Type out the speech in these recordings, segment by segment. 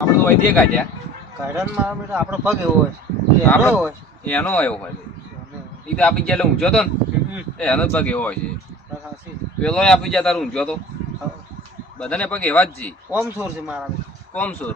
આપણે તો વૈદ્ય કાઢ્યા કાઢવામાં બેટા આપણો પગ એવો હોય છે એનો હોય છે એનો એવો હોય એ તો આપી ગયા ઊંચો તો ને એનો જ પગ એવો હોય છે પેલો આપી ગયા તારું ઊંચો તો બધાને પગ એવા જ છે કોમ સોર છે મારા કોમ સોર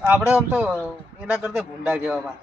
આપણે આમ તો એના કરતા ભૂંડા જેવા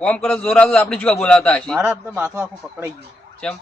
કોમ કરે જોરા તો આપણી શું બોલાવતા હશે મારા તો માથું આખું પકડાઈ ગયું ચમ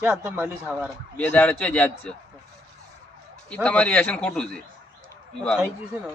ક્યાં તો મળી સવારે 2 દાડે છે યાદ છે એ તમારી એશન ખોટું છે થઈ જશે ને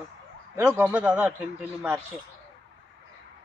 એનો ગમે દાદા ઠેલી મારશે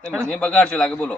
મને બગાડશો લાગે બોલો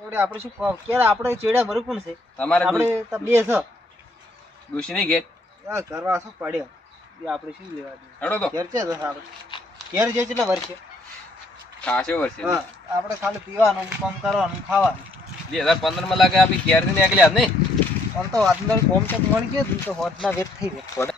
એટલે આપણે શું ક્યારે આપણે ચેડ્યા મરું પણ છે તમારે આપણે તો બે છે ડોશી નહીં ઘેર કરવા શું પડ્યો એ આપણે શું લેવા દે હેડો તો ઘેર છે આપણે ઘેર જે કેટલા વર્ષે ખાસે વર્ષે હા આપણે ખાલી પીવાનું કામ કરવાનું ખાવાનું 2015 માં લાગે આપી ઘેર થી નીકળ્યા નહીં આમ તો અંદર કોમ તો મળી ગયો તો હોદના વેત થઈ ગયો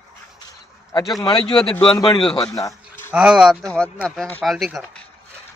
આ ચોક મળી ગયો તો ડોન બની ગયો હોદના હા વાત તો હોદના પૈસા પાર્ટી કરો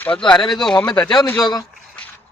બધું અરે બે તો અમે ધચાવ ને જોગો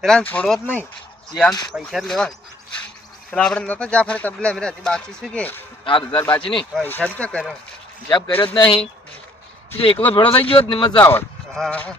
પેલા છોડવો જ નહીં યાર પૈસા જ લેવા પેલા આપણે નતો જા ફરે તબલા મેરા બાકી શું કે 7000 બાચી નહીં હિસાબ તો કર્યો હિસાબ કર્યો જ નહીં જો એકલો ભેળો થઈ ગયો ને મજા આવત હા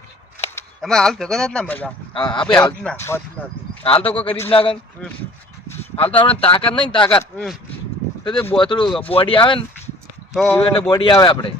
એમાં હાલ ભેગો થાય ને મજા હા આપે હાલ ના હોદના હાલ તો કોઈ કરી જ ના કર હાલ તો આપણે તાકાત નહીં તાકાત તો તે થોડું બોડી આવે ને તો એટલે બોડી આવે આપણે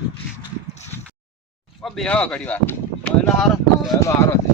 બે હવા ઘડી વાર પહેલા હારો પેલો હારો છે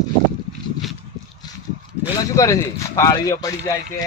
પેલો શું કરે છે ફાળીઓ પડી જાય છે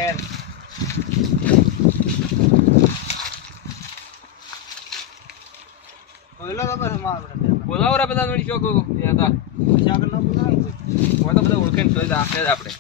પહેલા તો બસ માર બોલાવરા બધા થોડી શોખ હતા પૈસા આગળ ન બોલાવ હોય તો બધા ઓળખીને તો આપણે જ આપણે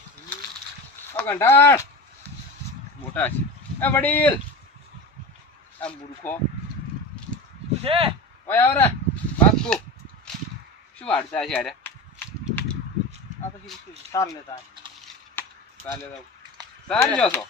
ઓ કંટાળ મોટા છે એ વડીલ આ મૂર્ખો શું છે ઓય આવરા વાત કો શું વાડતા છે અરે આ પછી સાર લેતા ચાલે તો સાર જો તો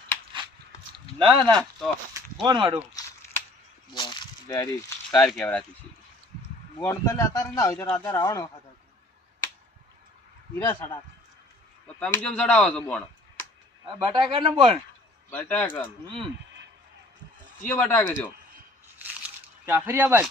ના તો કોણ વાડું વેરી સાર કેવરાતી છે ગોણ તો લેતા ના હોય તો રાધા રાવણ વખત હીરા સડા તો તમે જેમ ચડાવો છો બોણ બટાકા ને પણ બટાકા કીએ બટાકા છો જાફરિયાબાદ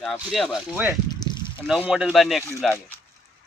જાફરિયાબાદ ઓએ નવું મોડેલ બાર નીકળ્યું લાગે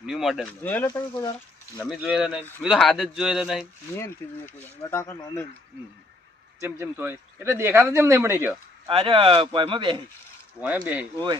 ન્યુ મોડેલ જોયેલો તમે કોઈ દાડો નમી જોયેલા નહીં મેં તો હાથ જ જોયેલા નહીં મેન થી જોઈએ કોઈ બટાકા નો અમે જેમ તોય એટલે દેખાતો જેમ નહીં મળી ગયો અરે પોયમાં બેહી કોણે બે ઓએ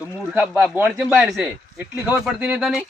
તો મૂર્ખા બોણ કેમ બહાર છે એટલી ખબર પડતી નહીં તને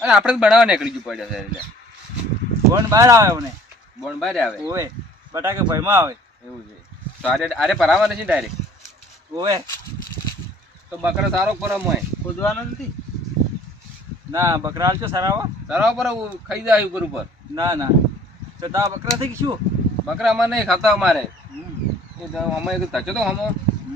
અને આપણે જ બનાવવા નીકળી ગયું પડ્યા છે એટલે કોણ બહાર આવે મને બોણ બહાર આવે ઓએ બટાકા પોયમાં આવે એવું છે તો અરે પરાવા નથી ડાયરેક્ટ ઓએ તો બકરો સારો પરમ હોય ખોદવાનો નથી ના બકરાલ છો સરાવા સારો પર ખાઈ જાય ઉપર ના તો તા બકરા થઈ શું બકરામાં નહીં ખાતા અમારે અમે ધચો તો હમો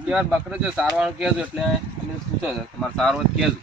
કે વાર બકરો જો સારવાનું કહેજો એટલે અમે પૂછો છો તમારે સારો કહેજો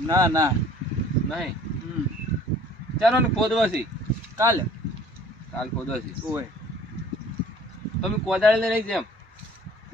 ના નહીં ચાલો ને ખોદવાસી કાલ ખોદવાસી ઓએ તમે કોદાળી લઈ જેમ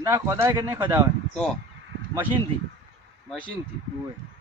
ના ખોદાય કે નહીં ખોદાવે તો મશીનથી મશીનથી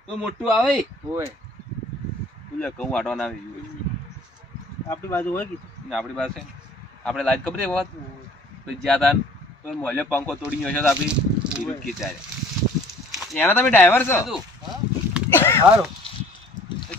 તો મોટું આવે ઓએ તું ઘઉં વાટવાના આવી આપણી બાજુ હોય કે આપણી પાસે આપણે લાજ ખબર વાત તો જ્યાં તા તો મોલે પંખો તોડી ગયો છે તો આપણી રૂકી ચાલે એના તમે ડ્રાઈવર છો તું સારું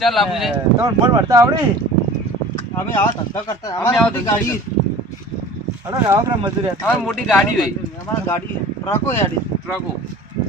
ચાલ આપું છે તમને બોલ વાળતા આવડે અમે આવા ધંધા કરતા અમે આવા ગાડી હડો ને આવા મજૂરી અમારી મોટી ગાડી હોય અમારી ગાડી ટ્રકો ગાડી ટ્રકો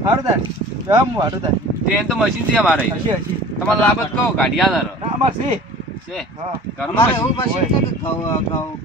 હારું તાર જમ હારું તાર ટ્રેન તો મશીન છે અમારે હજી તમારે લાભ જ કહો ગાડી આધાર ના અમાર છે હા અમારે એવું મશીન છે કે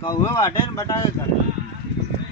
ઘઉં વાટે ને બટાકા કરે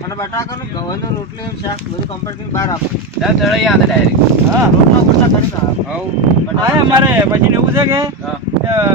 અને બટાકાનું ઘઉંનો રોટલી અને શાક બધું કમ્પ્લીટ બહાર આપે દળાઈ આને ડાયરેક્ટ હા રોટલા બોટલા કરી હવ અમારે પછી એવું છે કે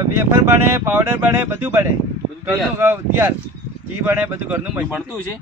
વેફર બને પાવડર બને બધું બને ઘરનું તૈયાર ઘી બને બધું ઘરનું મશીન ભણતું છે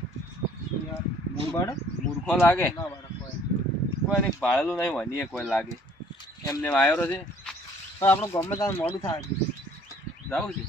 બને મૂર્ખો લાગે ના બને કોઈ કોઈ નહીં ભાડેલું નહીં વનીએ કોઈ લાગે એમને આવ્યો છે પણ આપણું ગમે ત્યારે મોડું થાય જવું છે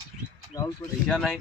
જવું પડે પૈસા નહીં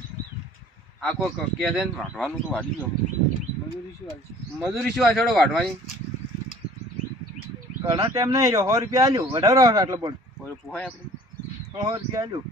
આ કોઈ કે છે ને વાટવાનું તો વાટી ગયો મજૂરી શું હાલ છે મજૂરી શું આ છોડો વાટવાની ઘણા ટાઈમ નહીં રહ્યો 100 રૂપિયા આલ્યું વધારો આટલો પણ કોઈ પોહાય આપણે 100 રૂપિયા આલ્યું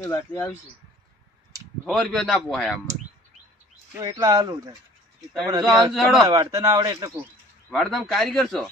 એ બાટલી આવશે 100 રૂપિયા ના પોહાય આમ તો એટલા હાલું થાય વાડતા વાળતા ના આવડે એટલે કહું તમે કારીગર છો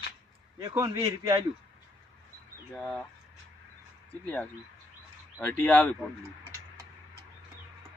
120 રૂપિયા આલ્યું. જા, કેટલી આવી અઢી આવે પોટલી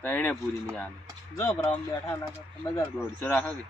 તૈણે પૂરી નહીં આવે જો બ્રામ બેઠા ના કરતા બજાર 150 રાખો કે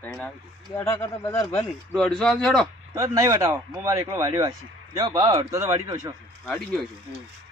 તૈણ આવી બેઠા કરતા બજાર ભલી 150 આવે છોડો તો જ નહીં વટાવો હું મારે એકલો વાડી વાસી જાઓ ભાવ અડધો તો વાડી દો છો. વાડી ગયો છે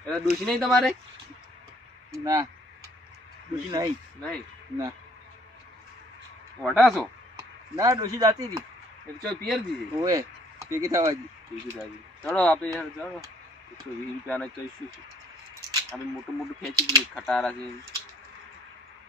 એટલે ડોશી નહીં તમારે ના ડોશી નહીં. નહીં ના વટાશો ના ડોશી જાતી હતી. એટલે ચો પિયર દીધી ઓએ ભેગી થવા ગઈ. બીજું દાદી ચલો આપણે યાર ચલો 120 રૂપિયાના તો શું છે આપણે મોટું મોટું ખેંચી દીધું ખટારા છે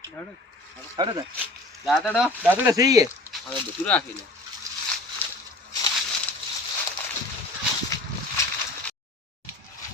હડો હડો દાતડો દાદુડે સહીએ. હવે બધું રાખી લે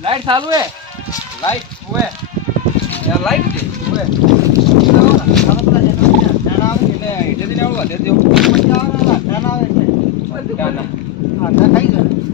લાઈટ ચાલુ હે લાઈટ ઓએ યાર લાઈટ છે ઓએ એટલે હેઠેથી ને આવું વધે દેવું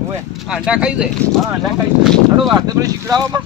ઓએ આંડા ખાઈ જાય હા અંડા ખાઈ જાય. ચડો વાતે પેલી શીકડાઓમાં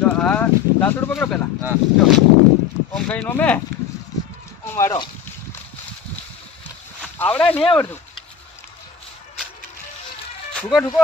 તો આ દાદુડું પકડો પેલા. હા જો ઓમ કઈ નો મે ઓમ વાડો આવડે નહીં આવડતું. ઠુકો ઠુકો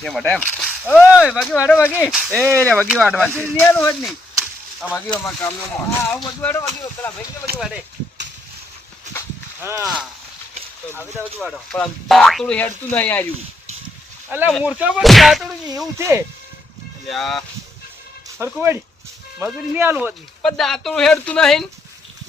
કેમ વટે એમ ઓય વાગી વાડો વાગી એ રે વગી વાટવાની છે નિયાનું હોત નહીં. આ વગી અમાર કામનો મોહ હા આવું વાગી વાડો વાગી પેલા ભાઈ વાગી વાડે. હા આવી તો વાગી વાડો. પણ દાતડું હેડતું નહીં આર્યું અલા મૂર્ખા પણ દાતડું એવું છે યા સરખું વાડી મજૂરી નહીં આલું હોત નહીં. પણ દાતડું હેડતું નહીં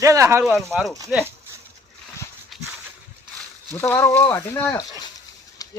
લે લે હારું હારું મારું લે. હું તો મારો ઓળો વાટીને આવ્યો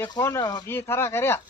એક ફોન બી ખરા કર્યા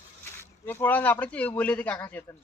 એક ઓળાને આપણે છે એવું બોલી હતી કાકા ચેતન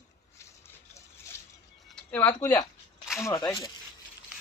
એ વાત કુલ્યા એમ હટાઈ લે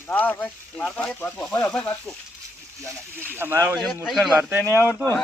ના ભાઈ મારે તો વાત ભાઈ વાત કો અમારો જે થઈ મૂર્ખા ગયો. વાર્તા નહીં આવડતું.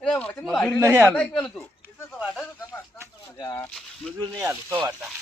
એટલે વચન મજૂરી વાડીને નહીં આલી. હટાઈ ગયેલું તું એ તો વાટે તો તમારે. જા મજૂર નહીં આલું સો વાર્તા.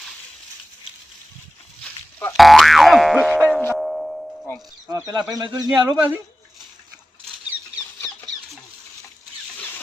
હા પેલા ભાઈ મજૂરી નહીં આલું પાછી.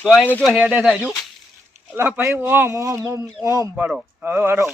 તો અહીં જો હેડે થાય જો અલા ભાઈ ઓમ ઓમ ઓમ ઓમ વાડો હવે વાડો.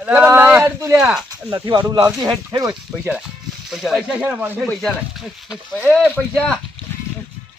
એટલે નહીં હેડતું લ્યા નથી વાડું લાવતી હેડ હેડ હોય. પૈસા લાય પૈસા લાય. પૈસા છે ને મારે પૈસા લાય એ પૈસા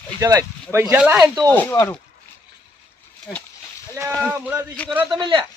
પૈસા લાય પૈસા લાય ને તું નથી વાડું. અલ્યા મુલાજી શું કરો તમે લ્યા?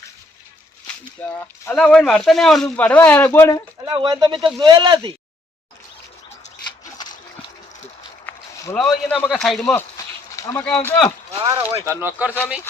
પૈસા અલા ઓય વાડતા નહીં આવડતું પાડવા યાર બોલ. અલા ઓય તમે તો જોયેલા હતી. બોલાવો એના મકા સાઈડમાં આમાં કામ છો. મારો હોય તાર નોકર છો મી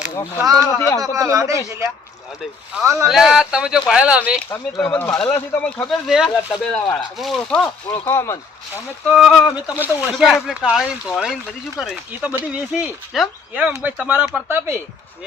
નથી આવતો તમે લાડે છે લ્યા આ લાડે અલ્યા તમે જો ભાડેલા અમે તમે તો મને ભાડેલા છે તમને ખબર છે. પેલા તબેલા વાળા તમે ઓળખો ઓળખો અમન તમે તો તમે તો શું કરે ઓળખ્યા. પેલી કાળી ને ધોળી ને બધી શું કરે ઈ તો બધી વેસી કેમ એમ ભાઈ તમારા પ્રતાપે.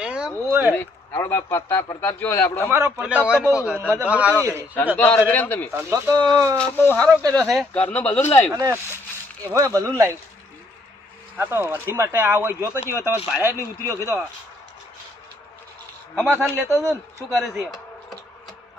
એમ ઓય આપણો બાપ પ્રતાપ જો છે આપણો તમારો પ્રતાપ તો બહુ ધંધો હારો કરે. ધંધો હારો કર્યો ને તમે ધંધો તો બહુ સારો કર્યો છે. ઘરનો બલૂન લાવ્યું અને એ હોય બલૂન લાવ્યું. આ તો વર્ધી માટે આ હોય જોતો જીવો તમે ભાડા એટલી ઉતર્યો કીધો હમાસાન લેતો હતો ને શું કરે છે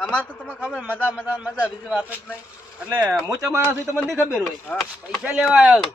અમાર તો તમને ખબર મજા મજા મજા બીજી વાત જ નહીં એટલે મોચા માણસ હોય તમને નહીં ખબર હોય. હા પૈસા લેવા આવ્યો હતો.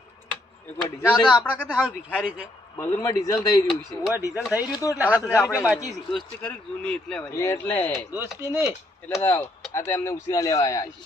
એક વાર ડીઝલ જ્યાં આપડા કતે હાવ ભિખારી છે બલૂનમાં ડીઝલ થઈ રહ્યું છે ઓય ડીઝલ થઈ રહ્યું હતું એટલે હવે હાથ તો હજાર આપણે રૂપિયા બાકી છે. દોસ્તી કરી જૂની એટલે એ ભાઈ એટલે દોસ્તી નહીં એટલે તો આ તો એમને ઉસીના લેવા આવ્યા છે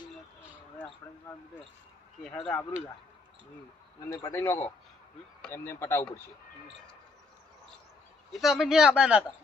હવે આપણે કે હા આબરૂ જા એમને પટાઈ નાખો એમને એમ પટાવવું પડશે એ તો અમે નહીં આબાના હતા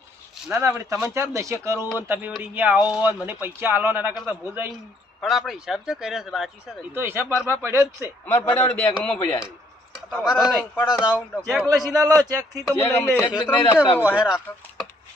ના ના વળી તમને ચાર દશે કરું ને તમે વળી અહીંયા આવો ને મને પૈસા આલો ને એના કરતા ભૂલ જાય. પણ આપણે હિસાબ છે કર્યા છે બાકી છે એ તો હિસાબ બાર પડ્યો જ છે. અમારે પડ્યા બેગમાં પડ્યા છે આ તો અમારે વાંધો નહીં. ઉપર જ આવું ચેક લસી ના લો ચેક થી તો હું લઈ લઈશ. ચેક ક્ષેત્રમાં નહીં રાખતા કેમ અમે તો. વહે રાખો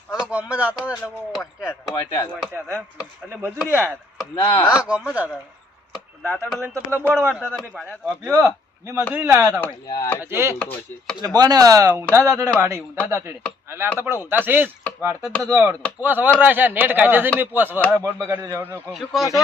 આ તો ગામમાં જ આતા હતા એટલે બહુ વહેટ્યા હતા વાટ્યા હતા. વાંચ્યા હતા એમ. એટલે મજૂરી આયા હા ના ગામમાં જ આતા હતા હતા દાંતડા લઈને તો પેલા બોણ વાળતા હતા મેં ભાડ્યા હતા. મેં મજૂરી લાયા હતા હોય લ્યા, એટલો હજી? બોલતો હશે. એટલે બોણ ઊંધા દાંતડે વાડે ઊંધા દાંતડે એટલે આ તો પણ ઊંધા છે જ વાડતા જ નથી આવડતું. પોસ વર રાખ્યા નેટ કાઢે છે મેં પોસ વર બોર્ડ બગાડી દેજો. શું કહો છો?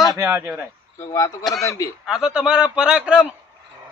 તો વાતો કરો તમે બે આ તો તમારા પરાક્રમ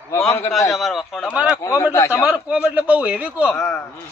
વખાણ કરતા હશે. અમારા વખોણ તમારા કોણ કોમ એટલે કરતા હશે તમારું કોમ એટલે બહુ હેવી કોમ. હા હમ.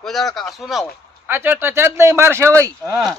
કોઈ દાડો કાસું ના હોય આ ચો ટચા જ નહીં માર શેવાઈ.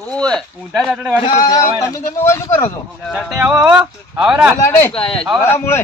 ઓય ઊંધા દાંતડે વાળી કોઈ કહેવાય તમે તમે હોય શું કરો છો ચટે આવો આવો આવરા લાડે. શું કહે છે? આવરા મૂળે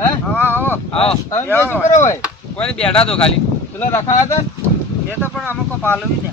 હે આવો આવો. તમે બે શું કરો હોય કોઈને બેઠા તો ખાલી પેલા રખાયા હતા એ તો પણ અમે કોઈ પાલવી ને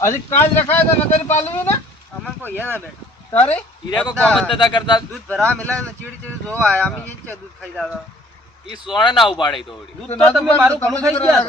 હજી કાજ રખાયા હતા નકર પાલવી ને અમને કોઈ યાદ ના બેઠો તારે હીરા કો કોમ જ નતા કરતા દૂધ ભરા મિલાય ને ચીડી જોવા આયા અમે ઈ છે દૂધ ખાઈ જાવ ઈ સોણે ના ઉપાડે તો વળી. દૂધ તો તમે મારું ઘણું ખાઈ ગયા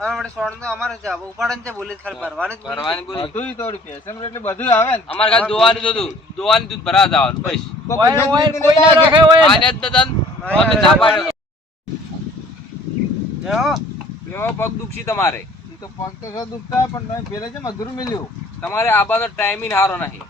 અમે વડે સોણ તો અમારે જ ઉપાડન છે બોલે ખાલી ભરવાની જ ભરવાની બોલી. બધું થોડી ફેશન એટલે બધું આવે ને અમારે ખાલી દોવાનું જ હતું. દોવાનું દૂધ ભરાવા જવાનું બસ. ઓય ઓય કોઈ ના રાખે ઓય આને જ નતા ને. અમે ના પાડી. જાઓ બેવો પગ દુખશી તમારે. ઈ તો પગ તો શું દુખતા પણ તમે પેલે છે મધુર મિલ્યું તમારે આબાનો ટાઈમિંગ હારો નહીં.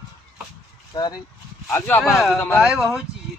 તારી હાલજો આબા હતું તમારે. ગાય બહુ ચીજી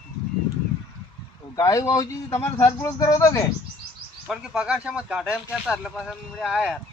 ગાય વાવજી તમારે સારપુર કરો તો કે પણ કે પગાર છે મત કાઢે એમ કહેતા એટલે પાછા મને આયા યાર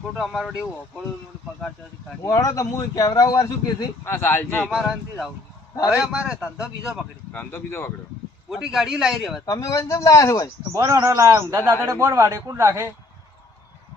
ખોટું અમારો દેવું ખોટું પગાર છે કાઢી હું આડો તો હું કેવરાવ વાર શું કે છે હા સાલ છે. અમારા અંતી જ આવું હવે અમારે ધંધો બીજો પકડી કામ તો બીજો પકડ્યો. મોટી ગાડી લાવી રહી હવે તમે કોઈ કેમ લાયા છો ભાઈ બોર વાળો લાયા ઊંધા દાતડે બોર વાડે કોણ રાખે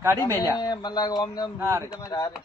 કાઢી મેલ્યા તમે મને લાગે ઓમ ને ઓમ ના રે. તમારે હારે.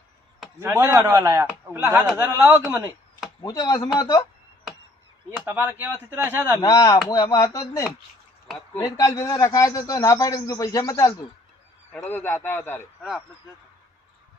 મેં બોર વાડવા લાયા પેલા 7000 લાવો કે મને હું તો વાસમાં હતો એ તમારે કેવા થીતરા છે તમે ના હું એમાં હતો જ નહીં વાત કહું. મેં કાલ ભેગા રખાયો તો ના પાડી દીધું પૈસા મત ચાલતું હેડો તો જાતા હતા રે. અરે આપણે જ જતા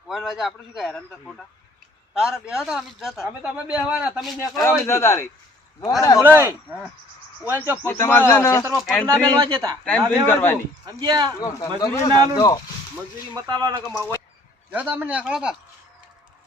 વન વાજે આપણે શું કહે હેરાન તો ખોટા તારે બે હતા અમે જ જતા અમે તો અમે બેહવાના તમે નીકળો હેડો અમે જતા રે. અરે બોલાય હા. ઓય તો એ તમારે છે ને ખેતરમાં પગ ના entry મેલવા જતા ટાઈમ બિલ કરવાની. સમજ્યા મજૂરી ના આલું. મજૂરી મતાલો ને કે માવો જો તમે નીકળો તા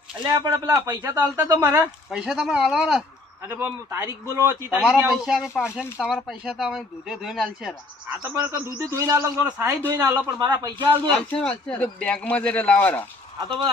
એટલે આપણે પેલા પૈસા તો હાલતા તો મારા પૈસા તમે આલવાના અને પણ તારીખ બોલો ચી તમારા તારીખ પૈસા અમે પાડશે ને તમારા પૈસા તો અમે દૂધે ધોઈને આલશે આ તો પણ દૂધ ધોઈને આલો થોડો સાહી ધોઈને આલો પણ મારા પૈસા આલજો આલશે ને આલશે એ તો બેંકમાં જઈને લાવવાના. આ તો બસ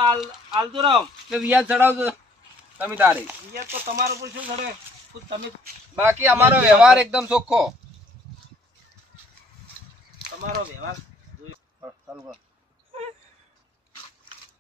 આલતો રહો એટલે વ્યાજ ચડાવજો તમે તારે. યાર તો તમારું પર શું ચડે ખુદ તમે બાકી અમારો વ્યવહાર એકદમ ચોખ્ખો. તમારો વ્યવહાર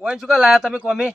ઓય શું કા લાયા તમે કોમી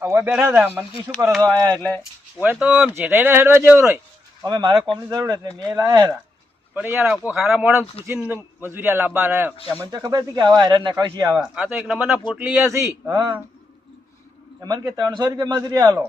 હવે બેઠા હતા મને કી શું કરો છો આયા એટલે ઓય તો આમ જેઠાઈને હેડવા જેવું રોય અમે મારે કોમની જરૂર એટલે મેં લાયા હતા પણ યાર આખો ખારા મોણસ પૂછીને મજૂરિયા લાવવા રહ્યા એ મને તો ખબર હતી કે આવા હેરાન નકળી છે આવા આ તો એક નંબરના પોટલી હશે હા એ મને કે 300 રૂપિયા મજૂરી આલો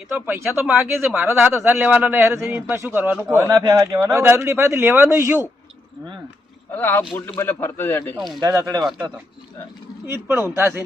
એ તો પૈસા તો માગે છે મારા તો 7000 લેવાના ને હેરે છે એમાં શું કરવાનું કહો ના ફેવા જવાના દારૂ ડીપાથી લેવાનું શું હવે આ બોટલી બદલે ફરતો જ હેડે. ઊંધા જાતડે વાગતો હતો ઈ જ પણ ઊંધા છે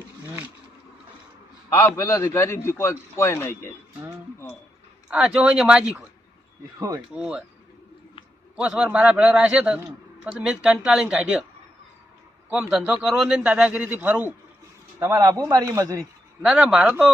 હા પેલા ગરીબ કોઈ નહીં કે. આ જો હોય ને માજી કોઈ ઓય પોસ વાર મારા ભેળા રાશે તો પછી મેં જ કંટાળીને કાઢ્યો કોમ ધંધો કરવો ને દાદાગીરીથી ફરવું તમારે આબુ મારી મજૂરી ના ના મારો તો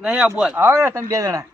નહીં આબુ હાલ આવો ને તમે બે જણા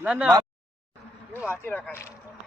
ના ના હું વાંચી રાખાય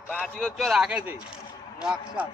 બાજી તો ચો રાખે છે. રાખશા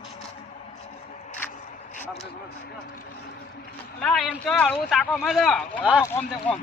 ના એમ તો હું તાકો મજો હા? કોમ દે કોમ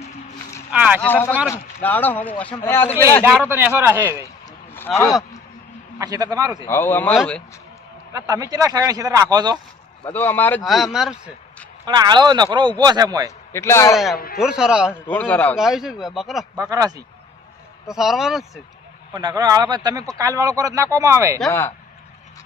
આ ખેતર તમારું દાડો હવે વસમ અરે આ તો પેલા દારો તો નેસો રાખે આવો આ ખેતર તમારું છે હવ અમારું હે. તમે કેટલા ઠેકાણે ખેતર રાખો છો બધું અમારે જ હા છે. અમારું જ છે પણ આળો નકરો ઉભો છે મોય એટલે ઢોર સરાવે છે ઢોર સરાવે છે. ગાય છે કે બકરા બકરાસી તો સારવાનું જ છે પણ નકરો આળો પર તમે કાલ વાળો કરો ના કોમ આવે ના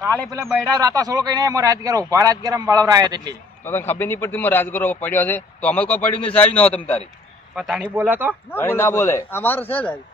કાલે પેલા બૈડા રાતા સોળો કઈને એમાં રાજગર ઉભા રાજગર વાળો રાયા એટલી તો તને ખબર નહીં પડતી મારે રાજગરો પડ્યો છે તો અમે કોઈ પડ્યું નહીં સારી ન હો તમે તારી. પણ તાણી બોલા તો ઘણી ના બોલે. અમારું છે જ હારી.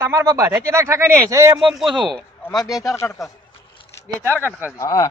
તમારા બધા કેટલાક ઠકાણી છે એમ એમ પૂછું અમારે 2-4 કટકા છે 2-4 કટકા છે હા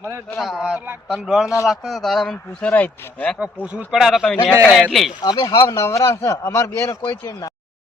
મને તને ડોળ ના લાગતો તો તારે મને પૂછે રાઈ જ હે? તો પૂછવું જ પડે આ તો તમે ન્યા એટલી અમે હાવ નવરા છે અમાર બે ને કોઈ ચેડ ના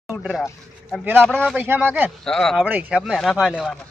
ઉડરા એમ પેલા આપણે પૈસા માંગે ને, હા. આપણે હિસાબમાં એના ફા લેવાના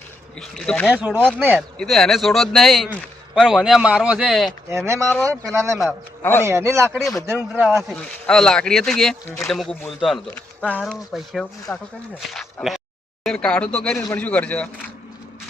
એ તો એને છોડવો જ નહીં એ તો એને છોડો જ નહીં પણ મને આ મારવો છે. એને મારવો હોય પેલા ને મારો હવે- અને એની લાકડી બધાને ઉડરા છે આ લાકડી હતી કે એટલે હું કોઈ બોલતો નતો. તારો પૈસા કાઢો કરી દે યાર કાઢું તો કરીશ પણ શું કરશે?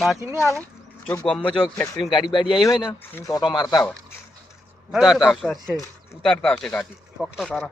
બાચી નહીં આલું જો ગામમાં જો ફેક્ટરી ગાડી બાડી આવી હોય ને એમ ટોટો મારતા હોય ઉતારતા આવશે કરશે ઉતારતા આવશે ગાડી. કોક તો કરો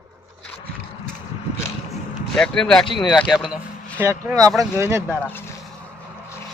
ફેક્ટરી રાખી કે નહીં રાખી આપણે તો ફેક્ટરીમાં આપણે જોઈને જ ના રાખ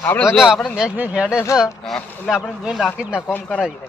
આપણે બધા જો- આપણે નેક્સ્ટ નેક્સ્ટ હેડે છે હા. એટલે આપણે જોઈને રાખી જ ના કોમ કરાવી દે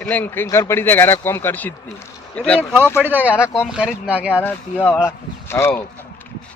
એટલે એમ કઈ ખબર પડી જાય કે આરે કોમ કરશી જ નહીં. એટલે એમ ખબર પડી જાય કે આરા કોમ કરી જ નાખે આરા પીવા વાળા હવ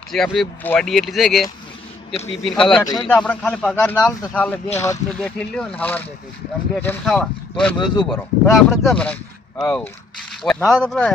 જે આપણી બોડી એટલી છે કે પી પીને ખલાસ થઈ ફેક્ટરી આપણે ખાલી પગાર ના આલે તો સાલે 2 હોત ની બેઠી લ્યો ને હવાર બેઠી અને 2 ટાઈમ ખાવા તો એ બધું શું કરો? તો આપણે જ ભરાય હવ ના તો પેલા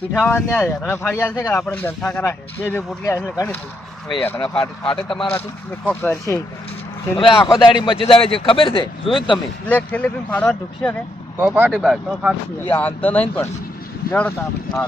પીઠાવા ને આયા અને ફાડિયા છે કે આપણે દલસા કરાશે બે પોટલી આવે ઘણી થઈ હવે યાર તને ફાટે તમારાથી. કોક કરશે હવે આખો દાડી મચી દાડે છે ખબર છે જોયું જ તમે એટલે ઠેલી પી ફાડવા ઢુકશે કે તો ફાટે બાગ તો ફાડશે એ આંત નહીં પણ જડતા આપણે હા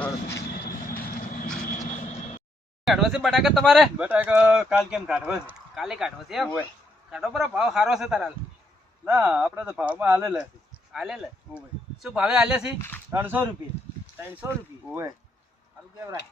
કાઢવો છે બટાકા તમારે? બટાકા કાલ કેમ કાઢવા છે? કાલે કાઢવો છે એમ? ઓવે. કાઢો બરો ભાવ સારો છે તારા. ના આપણે તો ભાવમાં હાલેલા છે. હાલે લે. ઓવે. શું ભાવે હાલે છે? 300 રૂપિયા. 300 રૂપિયા. ઓવે. હારું કેવરાય.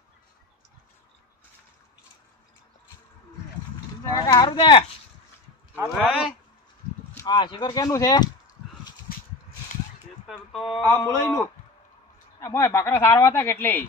કાકા હારું દે. ઓવે. હા શિખર કેનું છે? ખેતર તો આ મુળઈનું. આ મોય બકરા સારવા હતા કેટલી.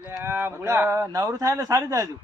એટલે આ મુળા બટા નવરું થાય એટલે સારી દાજુ.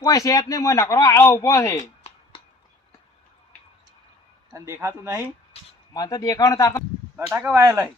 કોઈ શેત નહીં મોય નકરો આળો ઊભો છે. તને દેખાતું નહીં? મને તો દેખાવાનું તાર તો બટાકા વાયેલા છે.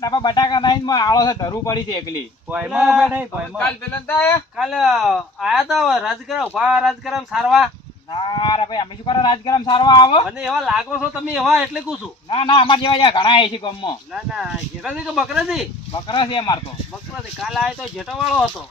ના બટાકા નહીં માં આળો છે ધરું પડી છે એકલી. ભોયમાં ઉભા નહીં, ભોયમાં. કાલ પેલા નતા આયા? કાલે આયા તો રાજગરા ઉભા રાજગરામ સારવા. ના રે ભાઈ અમે શું કરે રાજગરામ સારવા આવો? મને એવા લાગો છો તમે એવા એટલે કહું છું. ના ના અમાર જેવા ઘણા આયા છે ગામમાં. ના ના જેઠાજી કે બકરાજી? બકરા છે અમાર તો. બકરા છે. કાલ આયો તો જેઠા વાળો હતો.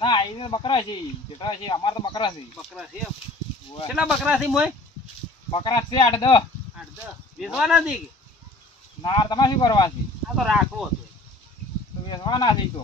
ના એ બકરા છે. જેઠા છે અમાર તો બકરા છે. બકરા છે એમ. કેટલા બકરા છે મોય? બકરા છે 8-10. 8-10. વેચવાના છે કે? ના તમારે શું કરવા છે? આ તો રાખવો હતો. તો વેચવાના છે તો.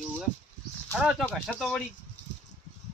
એવું એમ. ખરો ચોક હશે તો વળી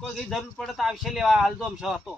કોઈ કઈ જરૂર પડે તો આવશે લેવા. હાલ તો આમ છે હતો.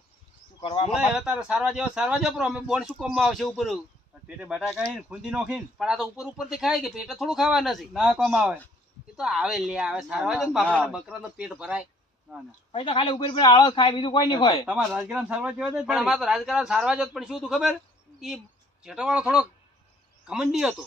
શું કરવા હવે તારે સારવા જેવો પણ અમે બોન શું કામમાં આવશે ઉપર? પેટે બટાકા હે ને ખૂંદી નોખીને. પણ આ તો ઉપર થી ખાય કે પેટે થોડું ખાવાના છે? ના કોમ આવે. એ તો આવે લે આવે સારવા જો બાપરા બકરાનો પેટ ભરાય. ના ના. પછી તો ખાલી ઉપર આળો ખાય બીજું કોઈ નહીં ખાય. તમારે રાજગરામ સારવાર જેવા છે પણ અમારે તો રાજકારણ સારવા જો પણ શું હતું ખબર? એ જેઠાવાળો થોડો ઘમંડી હતો.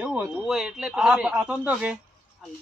એવું હતું. ઓય એટલે પછી આ તો કે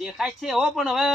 દેખાય છે એવો પણ હવે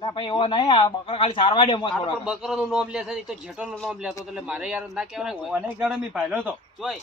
ના ભાઈ એવો નહીં. આ બકરા ખાલી સારવા દે મોં થોડો. બકરાનું નામ લે છે એ તો જેઠોનું નામ લેતો એટલે મારે યાર ના કહેવાય. અનેક ગણે મી ફાયલો તો જોઈ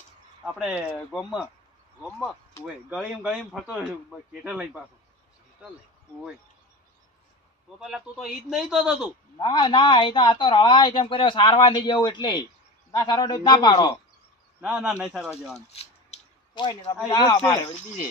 આપણે ગોમમાં ગોમમાં ઓય ગળીમ ફરતો ખેતર લઈ પાછો. ઓય તો પેલા તું તો ઈ જ નહીં તો તું. ના ના એ તો આ તો રળાય તેમ કર્યો સારવા નહીં જેવું એટલે ના સારવા દે ના પાડો. ના ના નહીં સારવા જવાનું. કોઈ નહીં આ આપણે એક જ જા છે. મારે બીજે.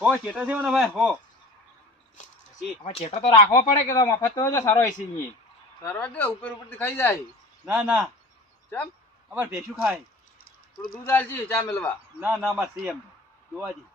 હો ખેતર છે ને ભાઈ હો. હવે ચેટો તો રાખવો પડે કે તો મફત તો જો સારો એસી ની સારવાર દે ઉપર ઉપરથી ખાઈ જાય. ના ના ચમ અમાર ભેંસું ખાય. થોડું દૂધ આલજી ચા મેલવા. ના ના અમાર સીએમ દોવાજી.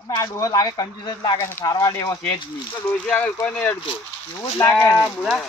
અમે આ ડોહો લાગે કંજૂસ જ લાગે છે સારવા દેવો છે જ નહીં. તો ડોસી આગળ કોઈ નહીં અડતો. એવું જ લાગે છે મુળા.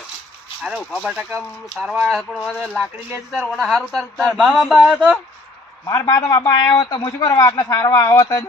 અરે ઉભા બટાકા સારવા આવ્યા છે પણ હવે લાકડી લે છે તાર ઓના હારું તાર બાબા આવ્યો તો માર બા તો બાબા આવ્યા હોત તો હું શું કરવા આટલા સારવા આવત જ.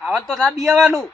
આવત તો ના બીવાનું.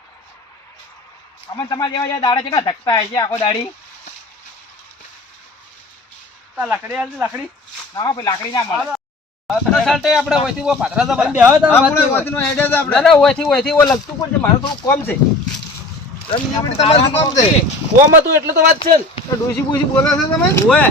અમે તમારે જેવા જેવા દાડા કેટલા ધકતા હશે આખો દાડી. તા લાકડી આલતી લાકડી. ના ભાઈ લાકડી ના મળે. આપણે ઓયથી ઓ પાથરા તો બંધ બેહો તો આપણે ઓયથીનો હેડે જ આપણે. ના ના ઓયથી ઓ લગતું પણ છે મારું થોડું કોમ છે. રમીની તમારે શું કામ છે? કોમ હતું એટલે તો વાત છે ને. તો ડોસી બોસી બોલે છે તમે? ઓય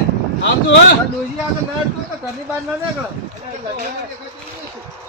આવતું હો. આ ડોસી આગળ ના અડતો હોય તો ઘરની બહાર ના નીકળો.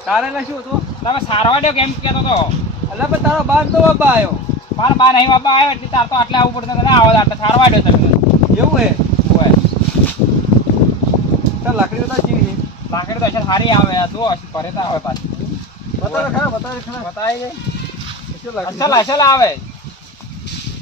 તારે લા શું હતું? તમે સારવા દો કેમ કેતો તો? અલ્લા પણ તારો બાપ તો બાબા આવ્યો. મારા બા નહીં બાબા આવ્યો એટલે તાર તો આટલે આવવું પડતું ના આવો આટલે સારવા દો તમે. એવું હે? ઓય તાર લાકડી તો ચીવી છે. લાકડી તો અસર સારી આવે આ જો અસર કરે તો આવે પાછી. બતાવે ખરા. બતાવી દે. શું લાકડી? અસલ અસલ આવે.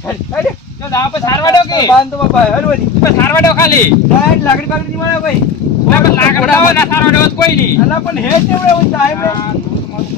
હેડ જો દાવ પર સારવા દો કે બાંધ તો બાબા હર વળી. પર સારવા દો ખાલી. સાઈડ લાકડી બાકડી નહીં મળે ભાઈ. ના પણ લાકડા હોય ના સારવા દો કોઈ નહીં. અલ્લા પણ હેડ કેવડે હોય સાહેબ રે.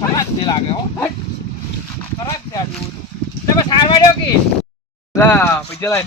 ખરાબ છે લાગે હો. ખરાબ છે આ જેવું. તમે સારવા દો કે લા પૈસા લાય.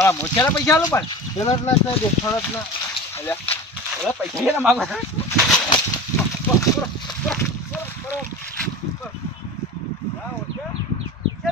આ મોછેલા પૈસા આલો પણ પેલા જ દે ફરતના અલ્યા ઓલા પૈસા કેના માંગો ક્યાં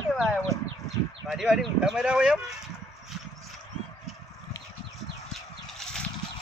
લેવા આવ્યા હોય? વાડી ઊંઘા માર્યા હોય એમ?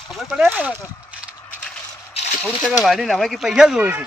ખબર પડે ને હવે તો. થોડું તક વાડીને હવે કે પૈસા જોવે છે.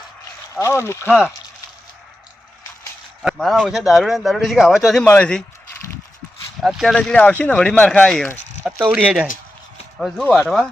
આવો લુખા મારા ઓછા દારૂ છે કે આવા ચોથી મળે છે. અત્યારે જે આવશે ને વળી માર ખાઈ હવે આ તો ઉડી હેડ્યા હવે જો વાટવા.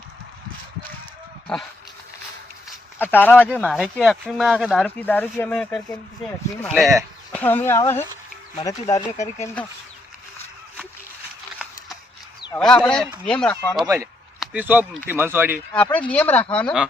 આ તારા બાજુ મારે કે એક્ટિંગમાં કે દારૂ પી અમે કરી કેમ છે એક્ટિંગમાં એટલે અમે આવે છે મને તું દારૂ કરી કેમ તો હવે આપણે નિયમ રાખવાનો. ભાઈ તી સો તી મનસવાડી આપણે નિયમ રાખવાનો. હા.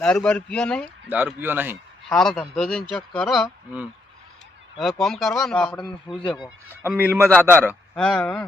દારૂ બારૂ પીવો નહીં. દારૂ પીવો નહીં. સારો ધંધો જઈને ચેક કરો. હમ હવે કોમ કરવાનું આપણે શું છે કો. આ મિલમાં જાતા રહો. હા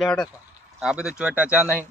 લેડે તો આપણે તો ચોટા ચા નહીં.